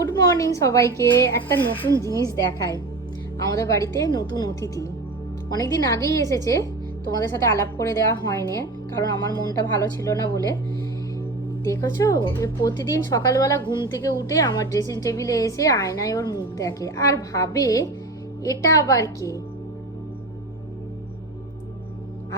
Good morning সবাইকে। একটা নতুন জিনিস দেখায়, আমাদের বাড়িতে নতুন অতিথি অনেকদিন আগেই এসেছে, তোমাদের সাথে আলাপ করে দেওয়া হয়নি কারণ আমার মনটা ভালো ছিল না বলে। দেখেছো, প্রতিদিন সকালবেলা ঘুম থেকে উঠে আমার ড্রেসিং টেবিলে এসে আয়নায় ওর মুখ দেখে আর ভাবে এটা আবার কে।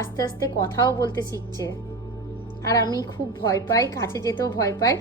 আস্তে আস্তে কথাও বলতে শিখছে, আর আমি খুব ভয় পাই, কাছে যেতেও ভয় পাই,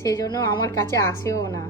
সেই জন্য আমার কাছে আসেও না।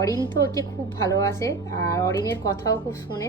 অরিন তো ওকে খুব ভালোবাসে আর অরিনের কথাও খুব শোনে,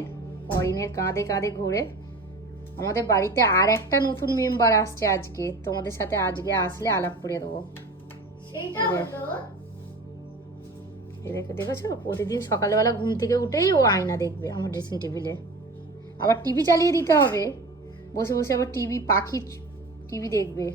অরিনের কাঁধে কাঁধে ঘোরে। আমাদের বাড়িতে আর একটা নতুন মেম্বার আসছে আজকে, তোমাদের সাথে আজকে আসলে আলাপ করে দেবো। দেখেছো, প্রতিদিন সকালবেলা ঘুম থেকে উঠেই ও আয়না দেখবে আমার ড্রেসিং টেবিলে। আবার টিভি চালিয়ে দিতে হবে, বসে বসে আবার টিভি, পাখি টিভি দেখবে।